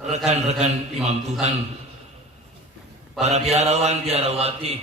rekan-rekan imam Tuhan, para biarawan, biarawati,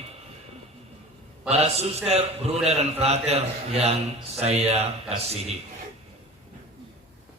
para suster, bruder dan frater yang saya kasihi.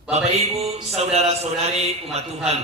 Bapak Ibu, saudara-saudari umat Tuhan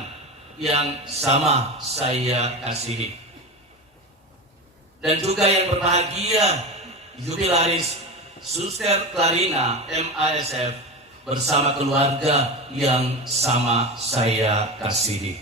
yang sama saya kasihi. Dan juga yang berbahagia, jubilaris Suster Clarina MASF bersama keluarga yang sama saya kasihi.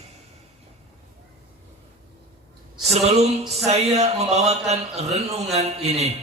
Sebelum saya membawakan renungan ini,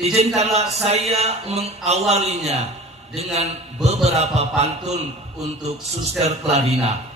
izinkanlah saya mengawalinya dengan beberapa pantun untuk Suster Clarina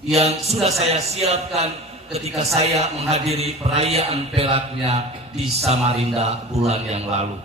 yang sudah saya siapkan ketika saya menghadiri perayaan pelaknya di Samarinda bulan yang lalu.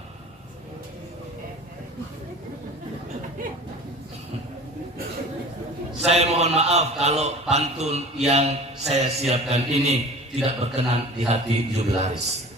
Saya mohon maaf kalau pantun yang saya siapkan ini tidak berkenan di hati jubilaris.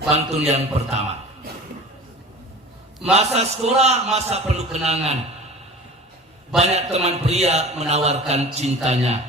Pantun yang pertama. Masa sekolah, masa penuh kenangan. Banyak teman pria menawarkan cintanya.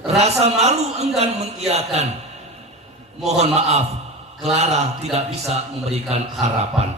Rasa malu enggan mengiyakan. Mohon maaf, Clara tidak bisa memberikan harapan.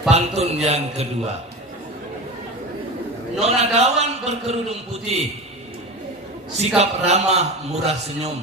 Pantun yang kedua. Nona Dawan berkerudung putih, sikap ramah, murah senyum.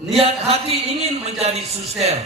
Niat hati ingin menjadi suster,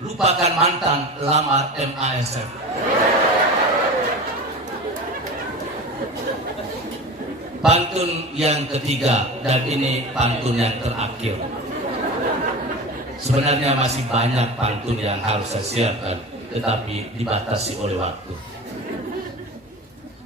lupakan mantan, lamar MASF. Pantun yang ketiga, dan ini pantun yang terakhir. Sebenarnya masih banyak pantun yang harus saya siapkan, tetapi dibatasi oleh waktu.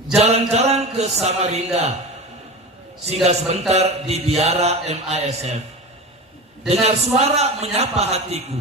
Jalan-jalan ke Samarinda, singgah sebentar di biara MASF. Dengar suara menyapa hatiku,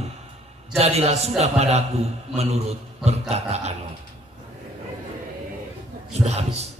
jadilah sudah padaku menurut perkataanmu. Sudah habis.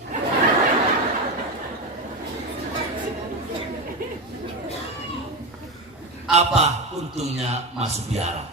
Apa untungnya masuk biara?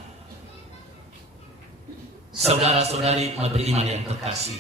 Saudara-saudari umat beriman yang terkasih,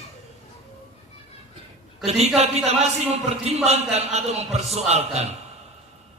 ketika kita masih mempertimbangkan atau mempersoalkan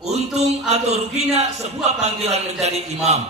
untung atau ruginya sebuah panggilan menjadi imam,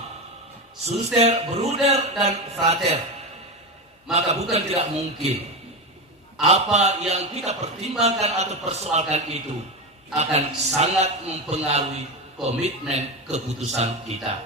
suster, bruder, dan frater, maka bukan tidak mungkin apa yang kita pertimbangkan atau persoalkan itu akan sangat mempengaruhi komitmen keputusan kita.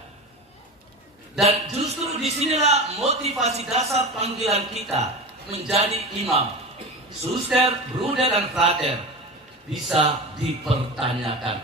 Dan justru disinilah motivasi dasar panggilan kita menjadi imam, suster, bruder, dan frater bisa dipertanyakan.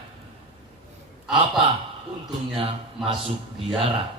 Apa untungnya masuk biara?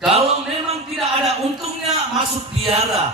Kalau memang tidak ada untungnya masuk biara,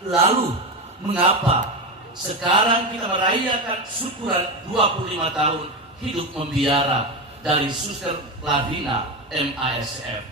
lalu mengapa sekarang kita merayakan syukuran 25 tahun hidup membiara dari Suster Clarina MASF?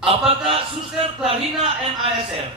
Apakah Suster Clarina MASF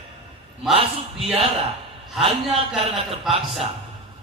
masuk biara hanya karena terpaksa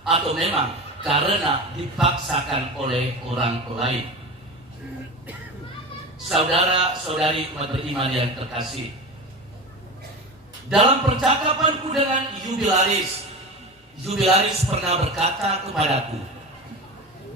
atau memang karena dipaksakan oleh orang lain? Saudara-saudari umat beriman yang terkasih, dalam percakapanku dengan jubilaris pernah berkata kepadaku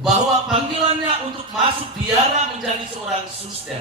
bahwa panggilannya untuk masuk biara menjadi seorang suster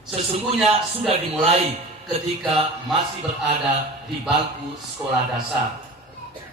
sesungguhnya sudah dimulai ketika masih berada di bangku sekolah dasar.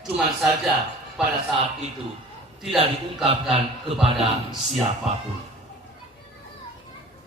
Cuma saja pada saat itu tidak diungkapkan kepada siapapun.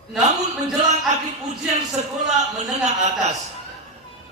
Namun menjelang akhir ujian sekolah menengah atas,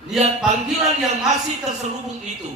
niat panggilan yang masih terselubung itu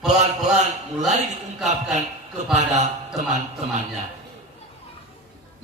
pelan-pelan mulai diungkapkan kepada teman-temannya.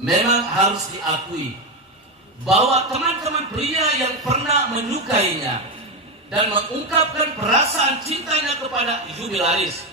Memang harus diakui bahwa teman-teman pria yang pernah menyukainya dan mengungkapkan perasaan cintanya kepada jubilaris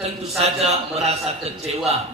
tentu saja merasa kecewa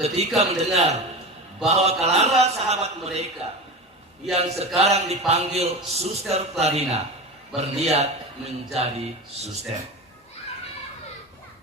ketika mendengar bahwa Clara, sahabat mereka yang sekarang dipanggil Suster Clarina, berniat menjadi suster.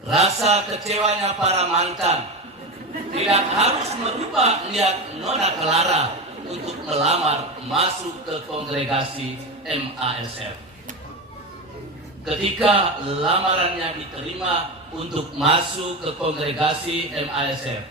Rasa kecewanya para mantan tidak harus merubah niat Nona Clara untuk melamar masuk ke kongregasi MASF. Ketika lamarannya diterima untuk masuk ke kongregasi MASF,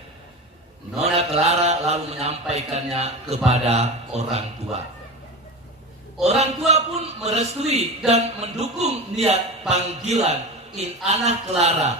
Nona Clara lalu menyampaikannya kepada orang tua. Orang tua pun merestui dan mendukung niat panggilan Inanah Clara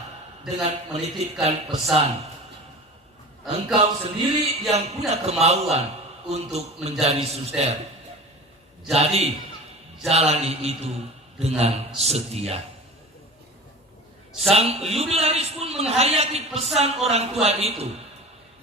dengan menitipkan pesan, engkau sendiri yang punya kemauan untuk menjadi suster. Jadi, jalani itu dengan setia. Sang jubilaris pun menghayati pesan orang tua itu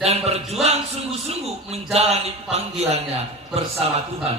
dan berjuang sungguh-sungguh menjalani panggilannya bersama Tuhan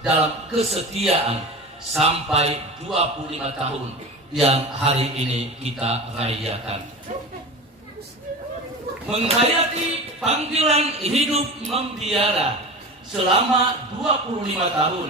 dalam kesetiaan sampai 25 tahun yang hari ini kita rayakan. Menghayati panggilan hidup membiara selama 25 tahun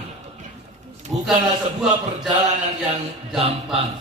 bukanlah sebuah perjalanan yang gampang.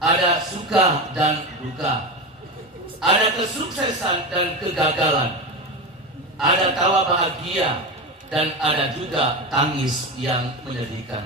Ada suka dan duka, ada kesuksesan dan kegagalan, ada tawa bahagia, dan ada juga tangis yang menyedihkan.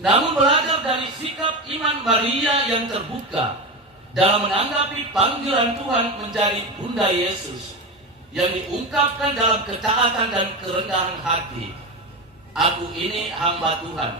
Namun belajar dari sikap iman Maria yang terbuka dalam menanggapi panggilan Tuhan menjadi Bunda Yesus yang diungkapkan dalam ketaatan dan kerendahan hati. Aku ini hamba Tuhan,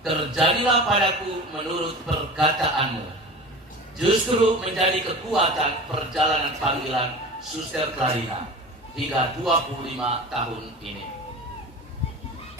terjadilah padaku menurut perkataanmu. Justru menjadi kekuatan perjalanan panggilan Suster Clarina hingga 25 tahun ini.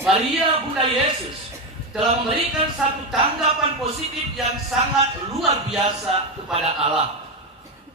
Maria Bunda Yesus telah memberikan satu tanggapan positif yang sangat luar biasa kepada Allah.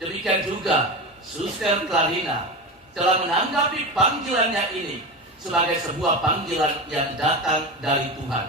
Demikian juga Suster Clarina telah menanggapi panggilannya ini sebagai sebuah panggilan yang datang dari Tuhan.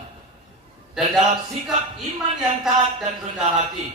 Dan dalam sikap iman yang taat dan rendah hati,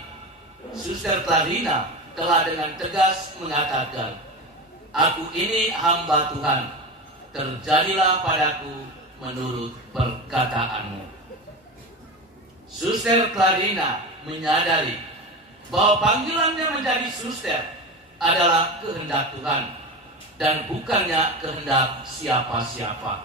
Suster Clarina telah dengan tegas mengatakan, aku ini hamba Tuhan, terjadilah padaku menurut perkataanmu. Suster Clarina menyadari bahwa panggilannya menjadi suster adalah kehendak Tuhan dan bukannya kehendak siapa-siapa.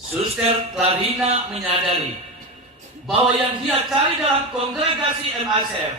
Suster Clarina menyadari bahwa yang dia cari dalam kongregasi MASF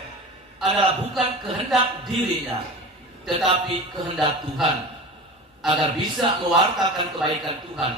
adalah bukan kehendak dirinya, tetapi kehendak Tuhan agar bisa mewartakan kebaikan Tuhan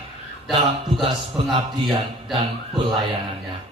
dalam tugas pengabdian dan pelayanannya.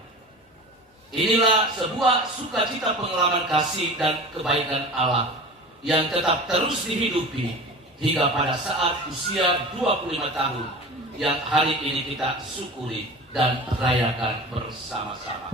Inilah sebuah sukacita pengalaman kasih dan kebaikan Allah yang tetap terus dihidupi hingga pada saat usia 25 tahun yang hari ini kita syukuri dan rayakan bersama-sama.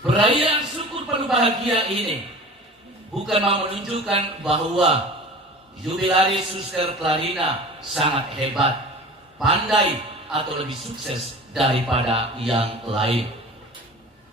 Perayaan syukur penuh bahagia ini bukan mau menunjukkan bahwa jubilaris Suster Clarina sangat hebat, pandai, atau lebih sukses daripada yang lain,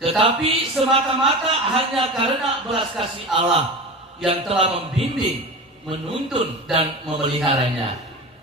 tetapi semata-mata hanya karena belas kasih Allah yang telah membimbing, menuntun, dan memeliharanya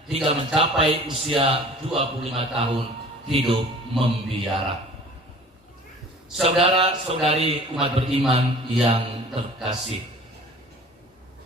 hingga mencapai usia 25 tahun hidup membiara. Saudara-saudari umat beriman yang terkasih,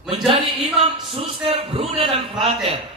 menjadi imam, suster, bruder, dan frater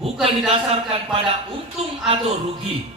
bukan didasarkan pada untung atau rugi,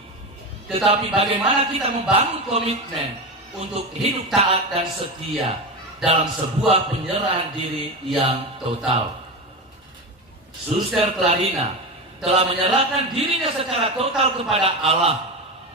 tetapi bagaimana kita membangun komitmen untuk hidup taat dan setia dalam sebuah penyerahan diri yang total. Suster Clarina telah menyerahkan dirinya secara total kepada Allah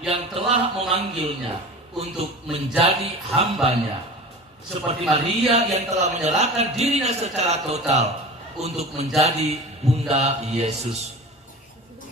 yang telah memanggilnya untuk menjadi hambanya, seperti Maria yang telah menyerahkan dirinya secara total untuk menjadi Bunda Yesus.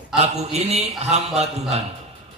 Aku ini hamba Tuhan,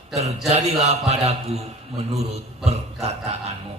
terjadilah padaku menurut perkataanmu.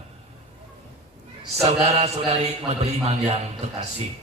Saudara-saudari umat beriman yang terkasih,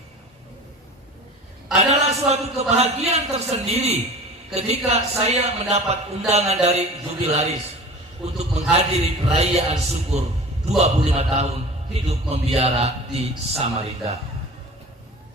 adalah suatu kebahagiaan tersendiri ketika saya mendapat undangan dari jubilaris untuk menghadiri perayaan syukur 25 tahun hidup membiara di Samarinda.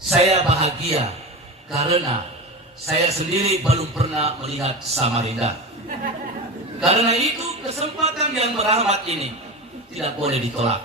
Saya bahagia karena saya sendiri belum pernah melihat Samarinda. Karena itu kesempatan yang berahmat ini tidak boleh ditolak.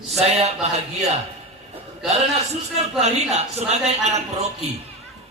Saya bahagia Karena Suster Klarina sebagai anak paroki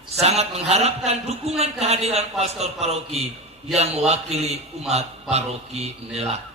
sangat mengharapkan dukungan kehadiran pastor paroki yang mewakili umat paroki Nela.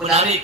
Menarik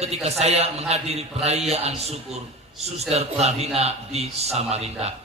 ketika saya menghadiri perayaan syukur Suster Klarina di Samarinda.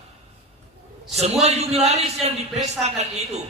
Semua jubilaris yang dipestakan itu,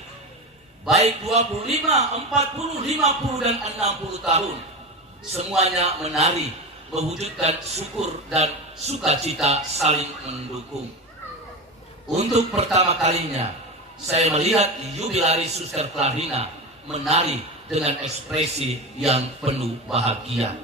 baik 25, 40, 50, dan 60 tahun, semuanya menari, mewujudkan syukur dan sukacita saling mendukung. Untuk pertama kalinya, saya melihat jubilaris Suster Klarina menari dengan ekspresi yang penuh bahagia.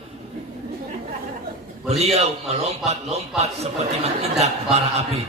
Beliau melompat-lompat seperti menginjak bara api.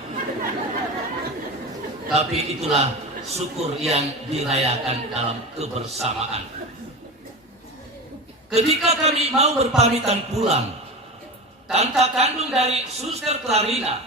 Tapi itulah syukur yang dirayakan dalam kebersamaan. Ketika kami mau berpamitan pulang, tante kandung dari Suster Klarina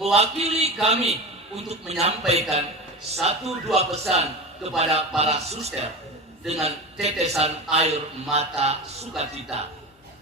mewakili kami untuk menyampaikan 1-2 pesan kepada para suster dengan tetesan air mata sukacita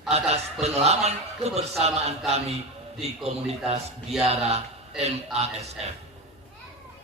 atas pengalaman kebersamaan kami di komunitas Biara MASF.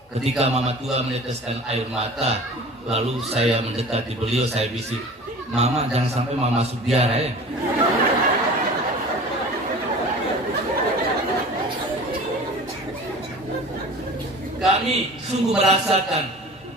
Ketika Mama Tua meneteskan air mata, lalu saya mendekati beliau, saya bisik, "Mama, jangan sampai Mama masuk biara ya." Kami sungguh merasakan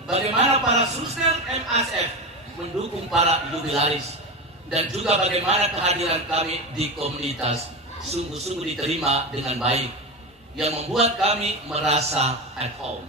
bagaimana para suster MASF mendukung para jubilaris, dan juga bagaimana kehadiran kami di komunitas sungguh-sungguh diterima dengan baik, yang membuat kami merasa at home.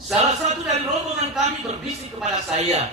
Salah satu dari rombongan kami berbisik kepada saya,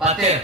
"Pater,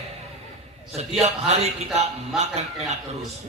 setiap hari kita makan enak terus."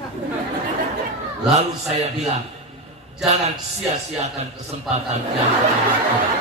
Lalu saya bilang, "Jangan sia-siakan kesempatan yang bermanfaat."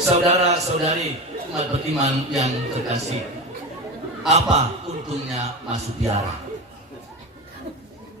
Saudara-saudari umat beriman yang terkasih, apa untungnya masuk biara?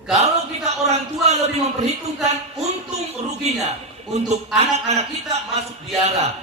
Kalau kita orang tua lebih memperhitungkan untung ruginya untuk anak-anak kita masuk biara,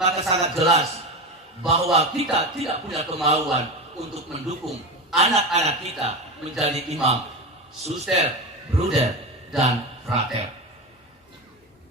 maka sangat jelas bahwa kita tidak punya kemauan untuk mendukung anak-anak kita menjadi imam, suster, bruder, dan frater.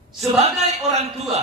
Sebagai orang tua,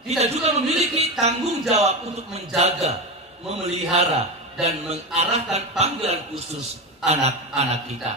kita juga memiliki tanggung jawab untuk menjaga, memelihara, dan mengarahkan panggilan khusus anak-anak kita.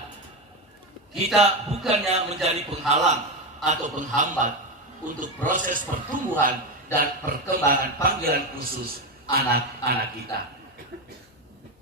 Kita bukannya menjadi penghalang atau penghambat untuk proses pertumbuhan dan perkembangan panggilan khusus anak-anak kita.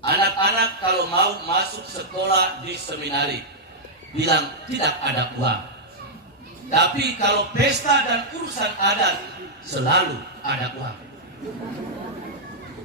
Anak-anak kalau mau masuk sekolah di seminari, bilang tidak ada uang. Tapi kalau pesta dan urusan adat, selalu ada uang.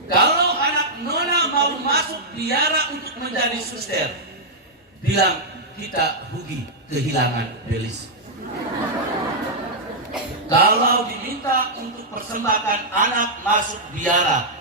Kalau anak nona mau masuk biara untuk menjadi suster, bilang kita rugi kehilangan belis. Kalau diminta untuk persembahkan anak masuk biara,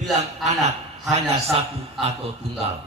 bilang anak hanya satu atau tunggal.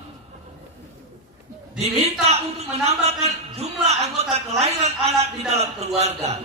Diminta untuk menambahkan jumlah anggota kelahiran anak di dalam keluarga,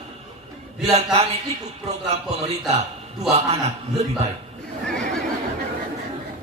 bilang kami ikut program pemerintah, 2 anak lebih baik.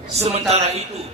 Sementara itu,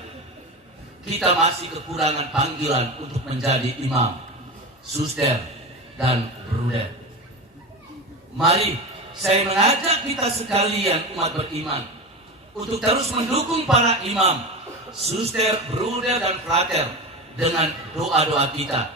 kita masih kekurangan panggilan untuk menjadi imam, suster, dan bruder. Mari saya mengajak kita sekalian umat beriman untuk terus mendukung para imam, suster, bruder, dan frater dengan doa-doa kita.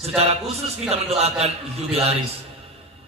Secara khusus kita mendoakan jubilaris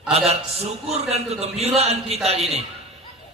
agar syukur dan kegembiraan kita ini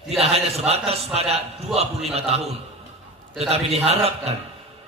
tidak hanya sebatas pada 25 tahun, tetapi diharapkan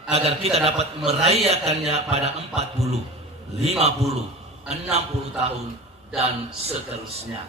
agar kita dapat merayakannya pada 40, 50, 60 tahun, dan seterusnya.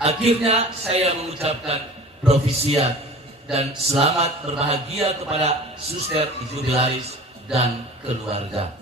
Akhirnya saya mengucapkan provisiat dan selamat berbahagia kepada suster jubilaris dan keluarga.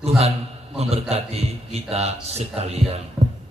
Tuhan memberkati kita sekalian.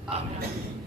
Amin.